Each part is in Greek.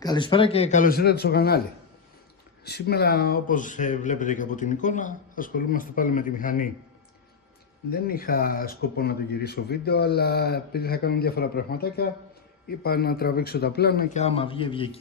Καλησπέρα και καλώς ήρθατε στο κανάλι. Σήμερα, όπως βλέπετε και από την εικόνα, ασχολούμαστε πάλι με τη μηχανή. Δεν είχα σκοπό να το γυρίσω βίντεο, αλλά επειδή θα κάνω διάφορα πραγματάκια, είπα να τραβήξω τα πλάνα και άμα βγει, βγήκε.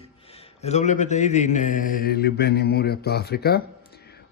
Εδώ βλέπετε ήδη είναι λιμπμένη η μούρη από το Αφρικά.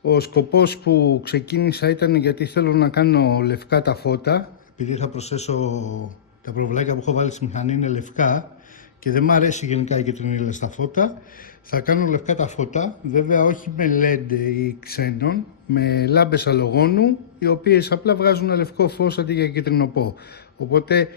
Ο σκοπός που ξεκίνησα ήταν γιατί θέλω να κάνω λευκά τα φώτα, επειδή θα προσθέσω τα προβλάκια που έχω βάλει στη μηχανή είναι λευκά και δεν μου αρέσει γενικά η κυτρινίλα στα φώτα. Θα κάνω λευκά τα φώτα, βέβαια όχι με LED ή ξένων, με λάμπες αλογόνου, οι οποίες απλά βγάζουν λευκό φως αντί για κυτρινοπό. Οπότε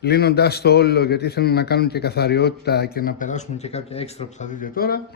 λύνοντας το όλο, γιατί θέλω να κάνω και καθαριότητα και να περάσουμε και κάποια έξτρα που θα δείτε τώρα,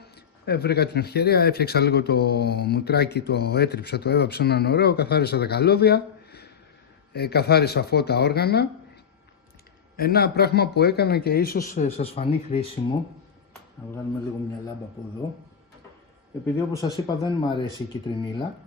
βρήκα την ευκαιρία, έφτιαξα λίγο το μουτράκι, το έτριψα, το έβαψα έναν ωραίο, καθάρισα τα καλώδια, καθάρισα φώτα όργανα. Ένα πράγμα που έκανα και ίσως σας φανεί χρήσιμο, να βγάλουμε λίγο μια λάμπα από εδώ, επειδή όπως σας είπα δεν μου αρέσει η κυτρινίλα,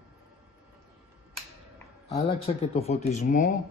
άλλαξα και το φωτισμό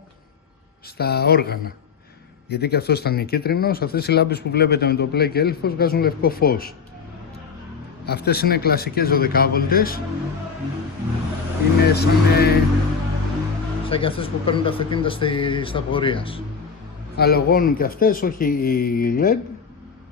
στα όργανα, γιατί και αυτός ήταν κίτρινος. Αυτές οι λάμπες που βλέπετε με το πλέ και έλφος βγάζουν λευκό φως. Αυτές είναι κλασικές 12 βολτες, είναι σαν και αυτές που παίρνουν τα αυτοκίνητα στα πορείας. Αλογώνουν και αυτές, όχι η LED,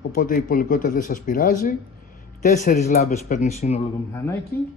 οπότε η πολικότητα δεν σας πειράζει. 4 λάμπες παίρνει σύνολο το μηχανάκι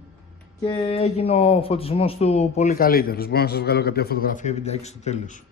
και έγινε ο φωτισμός του πολύ καλύτερος. Μπορώ να σας βγάλω κάποια φωτογραφία, βιντεάκι στο τέλος.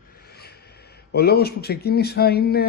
Ο λόγος που ξεκίνησα είναι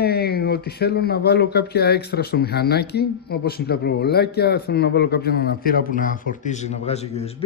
ότι θέλω να βάλω κάποια έξτρα στο μηχανάκι, όπως είναι τα προβολάκια, θέλω να βάλω κάποιον αναπτήρα που να φορτίζει, να βγάζει USB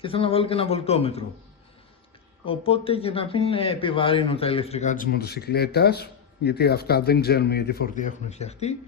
και θέλω να βάλω και ένα βολτόμετρο. Οπότε για να μην επιβαρύνω τα ηλεκτρικά της μοτοσυκλέτας, γιατί αυτά δεν ξέρουμε γιατί φορτία έχουν φτιαχτεί,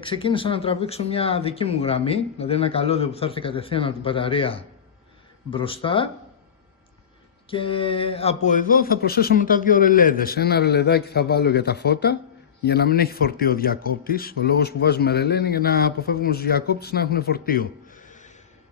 ξεκίνησα να τραβήξω μια δική μου γραμμή, δηλαδή ένα καλώδιο που θα έρθει κατευθείαν από την μπαταρία μπροστά, και από εδώ θα προσθέσω μετά 2 ρελέδες. Ένα ρελεδάκι θα βάλω για τα φώτα, για να μην έχει φορτίο διακόπτης. Ο λόγος που βάζουμε ρελέ είναι για να αποφεύγουμε στους διακόπτες να έχουν φορτίο.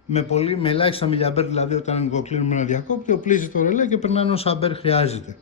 Με ελάχιστα μιλιαμπέρ, δηλαδή όταν κλείνουμε ένα διακόπτη, οπλίζει το ρελέ και περνάνε όσα αμπέρ χρειάζεται.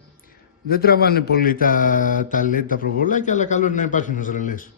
Δεν τραβάνε πολύ τα LED, τα προβολάκια, αλλά καλό είναι να υπάρχει ένας ρελές.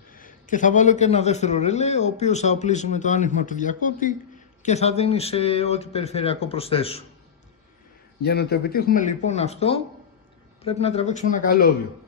Και θα βάλω και ένα δεύτερο ρελέ, ο οποίος θα οπλίζει με το άνοιγμα του διακόπτη και θα δίνει σε ό,τι περιφερειακό προσθέσω. Για να το επιτύχουμε λοιπόν αυτό, πρέπει να τραβήξουμε ένα καλώδιο.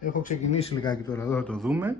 Έχω ξεκινήσει λιγάκι τώρα εδώ, θα το δούμε.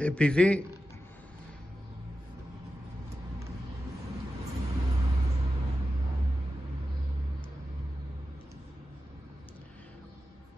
Επειδή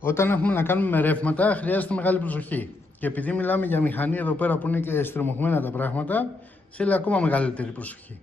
όταν έχουμε να κάνουμε με ρεύματα χρειάζεται μεγάλη προσοχή. Και επειδή μιλάμε για μηχανή εδώ πέρα που είναι και στριμωγμένα τα πράγματα, θέλει ακόμα μεγαλύτερη προσοχή.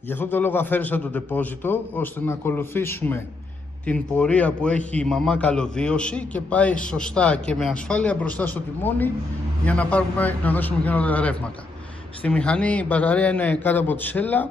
Γι' αυτό το λόγο αφαίρεσα το τεπόζιτο, ώστε να ακολουθήσουμε την πορεία που έχει η μαμά καλωδίωση και πάει σωστά και με ασφάλεια μπροστά στο τιμόνι για να δώσουμε γεννότερα ρεύματα. Στη μηχανή η μπαταρία είναι κάτω από τη σέλα.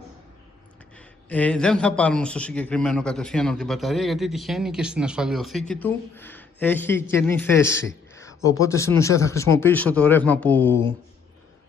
Δεν θα πάρουμε στο συγκεκριμένο κατευθείαν από την μπαταρία, γιατί τυχαίνει και στην ασφαλειοθήκη του έχει κενή θέση. Οπότε στην ουσία θα χρησιμοποιήσω το ρεύμα που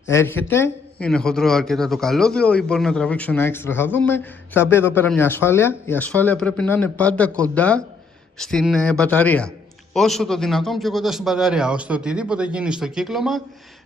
έρχεται. Είναι χοντρό αρκετά το καλώδιο, ή μπορεί να τραβήξω ένα έξτρα, θα δούμε. Θα μπει εδώ πέρα μια ασφάλεια. Η ασφάλεια πρέπει να είναι πάντα κοντά στην μπαταρία. Όσο το δυνατόν πιο κοντά στην μπαταρία, ώστε οτιδήποτε γίνει στο κύκλωμα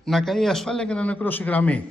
να καεί η ασφάλεια και να νεκρώσει η γραμμή.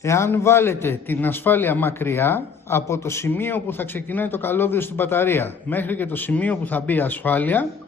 Εάν βάλετε την ασφάλεια μακριά από το σημείο που θα ξεκινάει το καλώδιο στην μπαταρία μέχρι και το σημείο που θα μπει η ασφάλεια,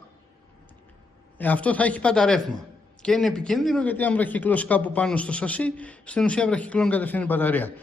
αυτό θα έχει πάντα ρεύμα. Και είναι επικίνδυνο, γιατί αν βραχυκλώσει κάπου πάνω στο σασί, στην ουσία βραχυκλώνει κατευθείαν η μπαταρία.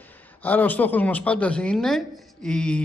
Άρα ο στόχος μας πάντα είναι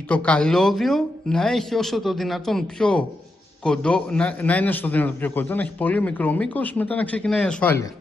το καλώδιο να έχει όσο το δυνατόν πιο κοντό, να είναι στο δυνατόν πιο κοντό, να έχει πολύ μικρό μήκος, μετά να ξεκινάει η ασφάλεια.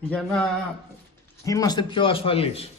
Για να είμαστε πιο ασφαλείς.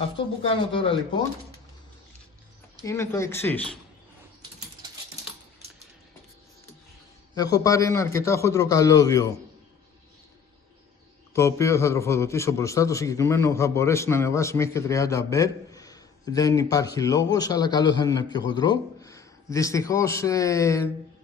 Αυτό που κάνω τώρα λοιπόν είναι το εξής. Έχω πάρει ένα αρκετά χοντρό καλώδιο, το οποίο θα τροφοδοτήσω μπροστά. Το συγκεκριμένο θα μπορέσει να ανεβάσει μέχρι και 30 αμπέρ. Δεν υπάρχει λόγος, αλλά καλό θα είναι να είναι πιο χοντρό. Δυστυχώς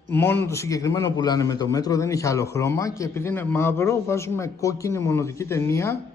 μόνο το συγκεκριμένο πουλάνε με το μέτρο, δεν έχει άλλο χρώμα, και επειδή είναι μαύρο βάζουμε κόκκινη μονοδική ταινία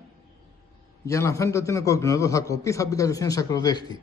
για να φαίνεται ότι είναι κόκκινο. Εδώ θα κοπεί, θα μπει κατευθείαν σε ακροδέχτη.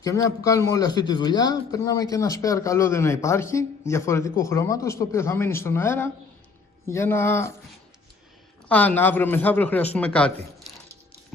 Και μια που κάνουμε όλη αυτή τη δουλειά, περνάμε και ένα spare καλώδιο να υπάρχει, διαφορετικού χρώματος, το οποίο θα μείνει στον αέρα για να... αν αύριο μεθαύριο χρειαστούμε κάτι.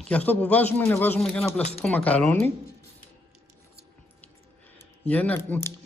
Και αυτό που βάζουμε είναι και ένα πλαστικό μακαρόνι για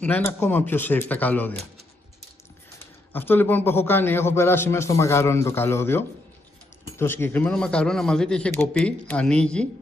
να είναι ακόμα πιο safe τα καλώδια. Αυτό λοιπόν που έχω κάνει, έχω περάσει μέσα στο μακαρόνι το καλώδιο. Το συγκεκριμένο μακαρόνι, άμα δείτε, έχει κοπεί, ανοίγει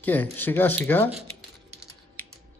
και σιγά σιγά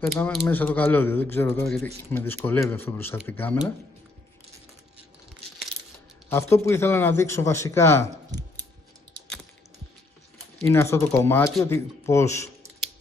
πετάμε μέσα το καλώδιο. Δεν ξέρω τώρα γιατί με δυσκολεύει αυτό μπροστά από την κάμερα. Αυτό που ήθελα να δείξω βασικά είναι αυτό το κομμάτι, ότι πως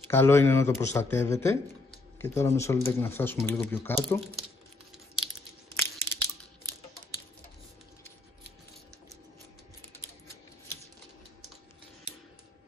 καλό είναι να το προστατεύετε. Και τώρα μισό λεπτάκι να φτάσουμε λίγο πιο κάτω.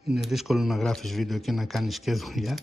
Είναι δύσκολο να γράφεις βίντεο και να κάνεις και δουλειά.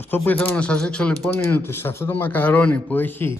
Αυτό που ήθελα να σας δείξω λοιπόν είναι ότι σε αυτό το μακαρόνι που έχει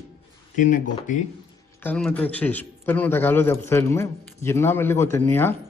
την εγκοπή κάνουμε το εξής. Παίρνουμε τα καλώδια που θέλουμε, γυρνάμε λίγο ταινία,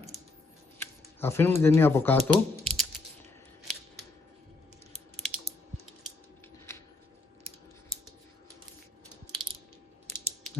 αφήνουμε ταινία από κάτω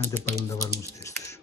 άντε πάλι να τα βάλουμε στη θέση τους.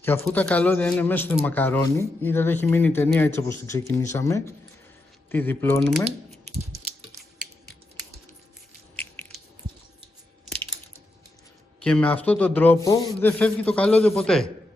Και αφού τα καλώδια είναι μέσα στο μακαρόνι, είδατε έχει μείνει η ταινία έτσι όπως την ξεκινήσαμε, τη διπλώνουμε και με αυτόν τον τρόπο δεν φεύγει το καλώδιο ποτέ.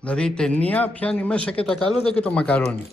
Δηλαδή η ταινία πιάνει μέσα και τα καλώδια και το μακαρόνι.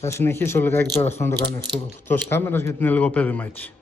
Θα συνεχίσω λιγάκι τώρα αυτό να το κάνω εκτός κάμερας γιατί είναι λίγο πέδημα έτσι.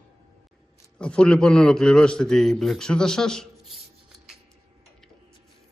Αφού λοιπόν ολοκληρώσετε την μπλεξούδα σας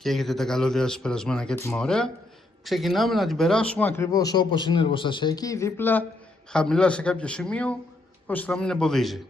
και έχετε τα καλώδια σας περασμένα και έτοιμα ωραία, ξεκινάμε να την περάσουμε ακριβώς όπως είναι εργοστασιακή, δίπλα, χαμηλά σε κάποιο σημείο, ώστε να μην εμποδίζει.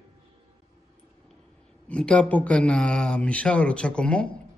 Μετά από κάνα μισάωρο τσακωμό,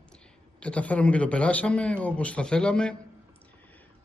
καταφέραμε και το περάσαμε όπως θα θέλαμε,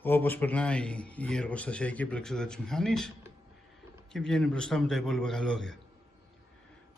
όπως περνάει η εργοστασιακή πλεξούδα της μηχανής και βγαίνει μπροστά με τα υπόλοιπα καλώδια.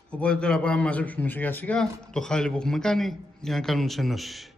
Οπότε τώρα πάμε να μαζέψουμε σιγά σιγά το χάλι που έχουμε κάνει για να κάνουμε τις ενώσεις.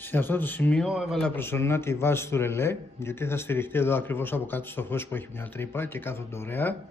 Σε αυτό το σημείο έβαλα προσωρινά τη βάση του ρελέ, γιατί θα στηριχτεί εδώ ακριβώς από κάτω στο φως που έχει μια τρύπα και κάθονται ωραία.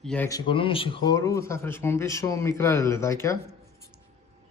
Για εξοικονόμηση χώρου θα χρησιμοποιήσω μικρά ρελεδάκια.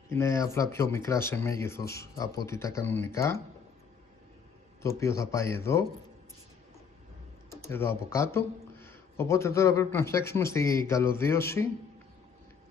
Είναι απλά πιο μικρά σε μέγεθος από ότι τα κανονικά. Το οποίο θα πάει εδώ από κάτω. Οπότε τώρα πρέπει να φτιάξουμε στην καλωδίωση.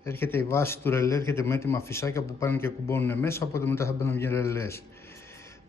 Έρχεται η βάση του ρελέ, έρχεται με έτοιμα φυσάκια που πάνε και κουμπώνουν μέσα, οπότε μετά θα μπαίνουν ρελές.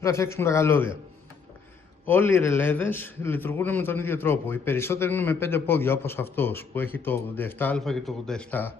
Πρέπει να φτιάξουμε τα καλώδια. Όλοι οι ρελέδες λειτουργούν με τον ίδιο τρόπο. Οι περισσότεροι είναι με 5 πόδια όπως αυτός που έχει το 87α και το 87.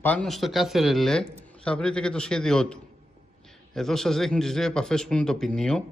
Πάνω στο κάθε ρελέ θα βρείτε και το σχέδιό του. Εδώ σας δείχνει τις δύο επαφές που είναι το ποινίο.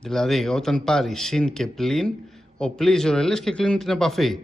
Δηλαδή όταν πάρει συν και πλην, οπλίζει ο ρελές και κλείνει την επαφή.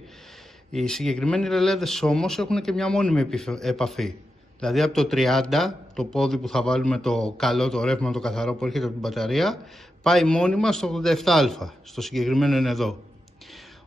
Οι συγκεκριμένοι ρελέδες όμως έχουν και μια μόνιμη επαφή. Δηλαδή από το 30, το πόδι που θα βάλουμε το καλό, το ρεύμα, το καθαρό που έρχεται από την μπαταρία, πάει μόνιμα στο 87α, στο συγκεκριμένο είναι εδώ.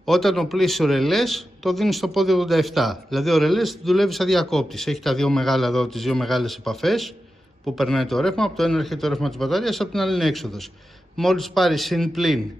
Όταν οπλίσει ο ρελές, το δίνει στο πόδι 87. Δηλαδή ο ρελές δουλεύει σαν διακόπτης. Έχει τα δύο μεγάλα εδώ, τις δύο μεγάλες επαφές που περνάει το ρεύμα. Από το ένα έρχεται το ρεύμα της μπαταρίας, από την άλλη είναι έξοδος. Μόλις πάρει συν πλην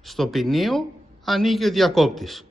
στο ποινίο, ανοίγει ο διακόπτης.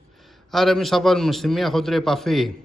Άρα εμείς θα βάλουμε στη μία χοντρή επαφή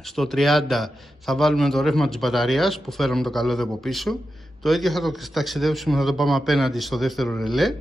στο 30 θα βάλουμε το ρεύμα της μπαταρίας που φέραμε το καλώδιο από πίσω. Το ίδιο θα το ταξιδέψουμε, θα το πάμε απέναντι στο δεύτερο ρελέ.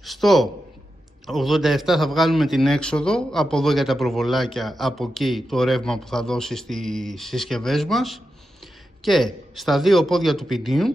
Στο 87 θα βγάλουμε την έξοδο, από εδώ για τα προβολάκια, από εκεί το ρεύμα που θα δώσει στις συσκευές μας, και στα δύο πόδια του ποινίου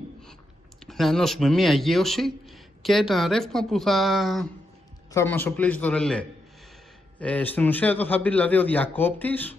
θα ενώσουμε μία γείωση και ένα ρεύμα που θα μας οπλίζει το ρελέ. Στην ουσία εδώ θα μπει δηλαδή ο διακόπτης,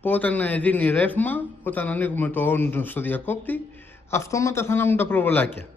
που όταν δίνει ρεύμα, όταν ανοίγουμε το on στο διακόπτη, αυτόματα θα ανάβουν τα προβολάκια.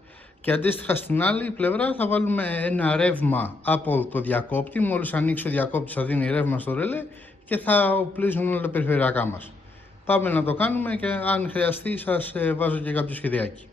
Και αντίστοιχα στην άλλη πλευρά θα βάλουμε ένα ρεύμα από το διακόπτη. Μόλις ανοίξει ο διακόπτης θα δίνει ρεύμα στο ρελέ και θα οπλίζουν όλα τα περιφερειακά μας. Πάμε να το κάνουμε και αν χρειαστεί σας βάζω και κάποιο σχεδιάκι.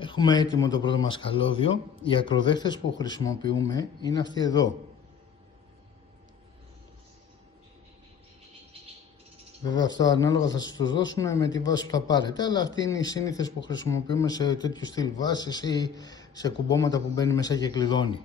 Έχουμε έτοιμο το πρώτο μας καλώδιο. Οι ακροδέχτες που χρησιμοποιούμε είναι αυτοί εδώ. Βέβαια αυτό ανάλογα θα σας το δώσουν με τη βάση που θα πάρετε, αλλά αυτοί είναι οι σύνηθες που χρησιμοποιούμε σε τέτοιου στυλ βάσεις ή σε κουμπώματα που μπαίνει μέσα και κλειδώνει.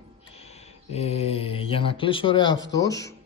Για να κλείσει ωραία αυτός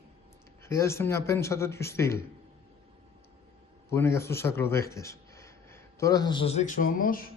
χρειάζεται μια πέννησα τέτοιου στυλ που είναι για αυτούς τους ακροδέχτες. Τώρα θα σας δείξω όμως,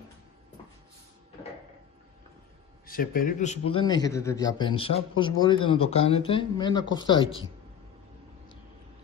σε περίπτωση που δεν έχετε τέτοια πέννησα, πώς μπορείτε να το κάνετε με ένα κοφτάκι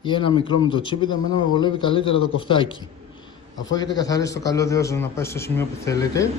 ή ένα μικρό με το τσίπιδο. Εμένα με βολεύει καλύτερα το κοφτάκι. Αφού έχετε καθαρίσει το καλώδιό σας να πάει στο σημείο που θέλετε,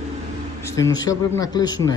στην ουσία πρέπει να κλείσουν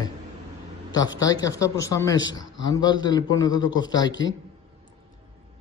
τα αυτάκια αυτά προς τα μέσα. Αν βάλετε λοιπόν εδώ το κοφτάκι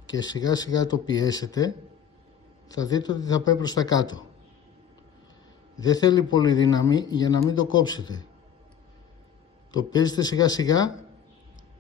και σιγά σιγά το πιέσετε, θα δείτε ότι θα πάει προς τα κάτω. Δεν θέλει πολύ δύναμη για να μην το κόψετε. Το πιέζετε σιγά σιγά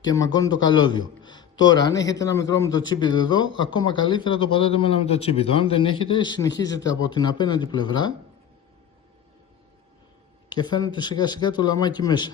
και μαγκώνει το καλώδιο. Τώρα, αν έχετε ένα μικρό μητοτσίπιδο εδώ, ακόμα καλύτερα το πατάτε με ένα μητοτσίπιδο. Αν δεν έχετε, συνεχίζετε από την απέναντι πλευρά και φαίνεται σιγά σιγά το λαμάκι μέσα.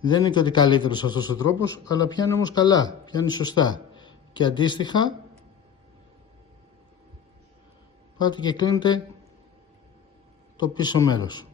Δεν είναι και ότι καλύτερος αυτός ο τρόπος, αλλά πιάνει όμως καλά, πιάνει σωστά. Και αντίστοιχα, πάτε και κλείνετε το πίσω μέρος.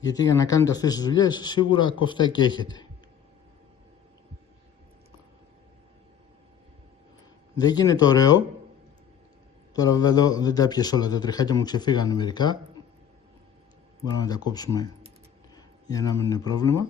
Γιατί για να κάνετε αυτές τις δουλειές σίγουρα κοφτάκι έχετε. Δεν γίνεται ωραίο. Τώρα βέβαια εδώ δεν τα πιέσα όλα, τα τριχάκια μου ξεφύγανε μερικά. Μπορούμε να τα κόψουμε για να μην είναι πρόβλημα.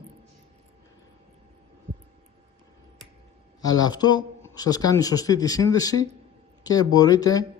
Αλλά αυτό σας κάνει σωστή τη σύνδεση και μπορείτε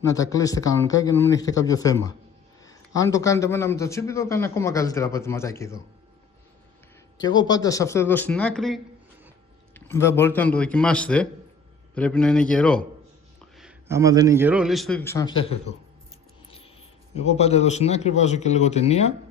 να τα κλείσετε κανονικά και να μην έχετε κάποιο θέμα. Αν το κάνετε με ένα μητοτσίπιδο, κάνει ακόμα καλύτερα πατηματάκι εδώ. Και εγώ πάντα σε αυτό εδώ στην άκρη, βέβαια μπορείτε να το δοκιμάσετε, πρέπει να είναι γερό. Άμα δεν είναι γερό, λύστε και ξαναφτιάχτε το. Εγώ πάντα εδώ στην άκρη βάζω και λίγο ταινία.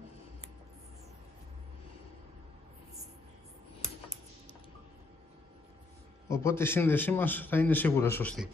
Οπότε η σύνδεσή μας θα είναι σίγουρα σωστή.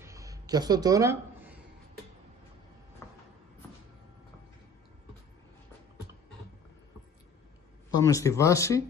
Και αυτό τώρα πάμε στη βάση.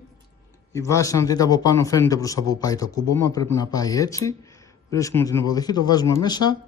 Η βάση, αν δείτε από πάνω, φαίνεται προς τα που πάει το κούμπομα, πρέπει να πάει έτσι. Βρίσκουμε την υποδοχή, το βάζουμε μέσα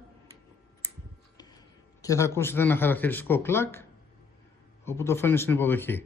και θα ακούσετε ένα χαρακτηριστικό κλακ όπου το φέρνει στην υποδοχή.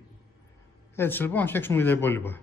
Έτσι λοιπόν να φτιάξουμε και τα υπόλοιπα.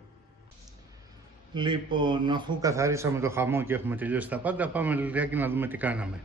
Λοιπόν, αφού καθαρίσαμε το χαμό και έχουμε τελειώσει τα πάντα, πάμε λιγάκι να δούμε τι κάναμε.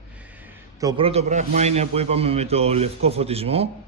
Το πρώτο πράγμα είναι που είπαμε με το λευκό φωτισμό.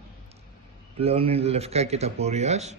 Πλέον είναι λευκά και τα πορείας.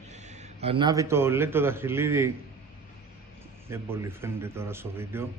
Ανάβει το LED το δαχτυλίδι. Δεν πολύ φαίνεται τώρα στο βίντεο.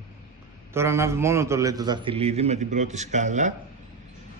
Τώρα ανάβει μόνο το LED το δαχτυλίδι με την πρώτη σκάλα.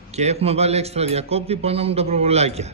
Και έχουμε βάλει έξτρα διακόπτη που ανάβουν τα προβολάκια.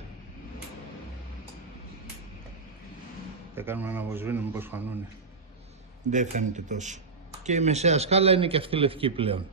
Θα κάνουμε να αποσβήνουμε πως φανούνε. Δεν φαίνεται τόσο. Και η μεσαία σκάλα είναι και αυτή λευκή πλέον.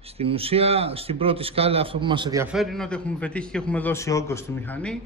Στην ουσία, στην πρώτη σκάλα αυτό που μας ενδιαφέρει είναι ότι έχουμε πετύχει και έχουμε δώσει όγκο στη μηχανή.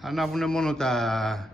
Ανάβουν μόνο τα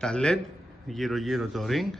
LED γύρω γύρω το ring.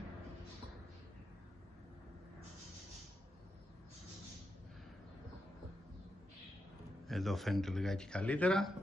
Εδώ φαίνεται λιγάκι καλύτερα.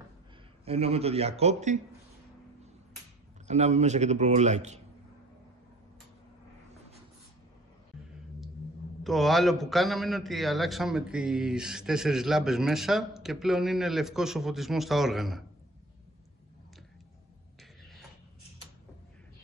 Ενώ με το διακόπτη ανάβει μέσα και το προβολάκι. Το άλλο που κάναμε είναι ότι αλλάξαμε τις 4 λάμπες μέσα και πλέον είναι λευκός ο φωτισμός στα όργανα.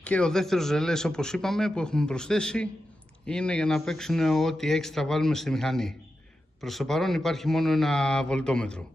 Και ο δεύτερος ρελές, όπως είπαμε, που έχουμε προσθέσει είναι για να παίξουν ό,τι έξτρα βάλουμε στη μηχανή. Προς το παρόν υπάρχει μόνο ένα βολτόμετρο.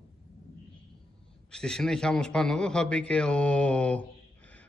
Στη συνέχεια όμως πάνω εδώ θα μπει και ο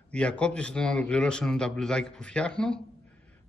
διακόπτης όταν ολοκληρώσω ένα ταμπλουδάκι που φτιάχνω.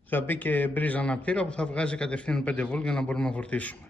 Θα μπει και μπρίζα αναπτήρα που θα βγάζει κατευθείαν 5V για να μπορούμε να φορτίσουμε.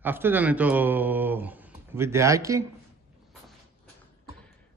Αυτό ήταν το βιντεάκι.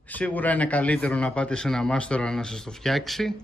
Σίγουρα είναι καλύτερο να πάτε σε ένα μάστορα να σας το φτιάξει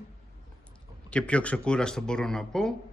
και πιο ξεκούραστο μπορώ να πω.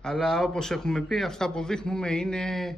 Αλλά όπως έχουμε πει, αυτά που δείχνουμε είναι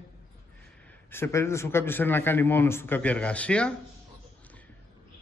σε περίπτωση που κάποιος θέλει να κάνει μόνος του κάποια εργασία,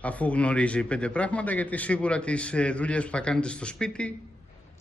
αφού γνωρίζει 5 πράγματα, γιατί σίγουρα τις δουλειές που θα κάνετε στο σπίτι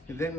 δεν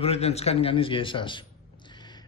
πρόκειται να τις κάνει κανείς για εσάς.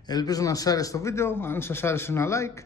Ελπίζω να σας άρεσε το βίντεο. Αν σας άρεσε, ένα like.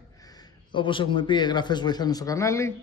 Όπως έχουμε πει, οι εγγραφές βοηθάνε στο κανάλι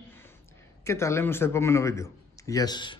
και τα λέμε στο επόμενο βίντεο. Γεια σας.